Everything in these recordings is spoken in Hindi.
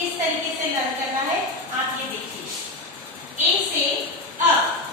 किस तरीके से लर्न करना है आप ये देखिए। ए से अ,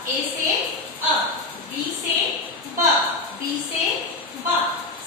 ए से अ, बी से ब, बी से ब,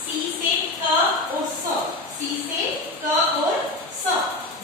सी से क और स, सी से क और स,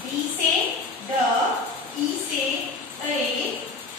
डी से ड, ई से ए,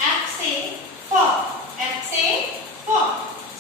एफ से फ, एफ से फ,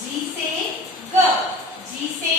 जी से ग, जी से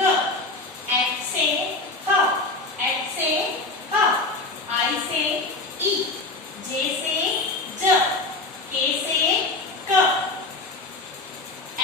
ग, एच से ह, एच से ह, आई से ई, जे से ज, के से क,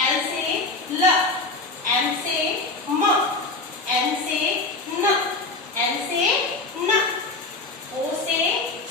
एल से ल, एम से म, एन से न, एन से न, ओ से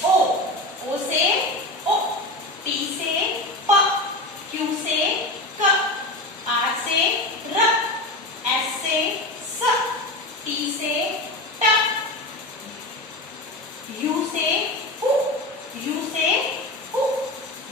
ओ, ओ से ओ, टी से प, क्यू से क, आर से र, एस से स, टी से ट, यू से उ, यू से उ,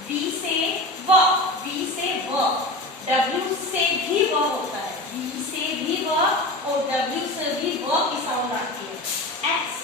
वी से व, वी से व, डब्ल्यू से भी व होता है, वी से भी व और डब्ल्यू से भी व की साउंड आती है। एक्स,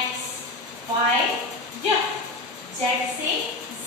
एक्स, वाई, य, जेड से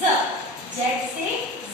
ज, जेड से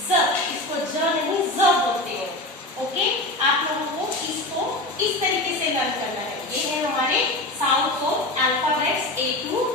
ज, इसको ज नहीं ज बोलते हो। ओके, आप लोगों को इसको इस तरीके से लर्न करना है। ये है हमारे sound of alphabets A to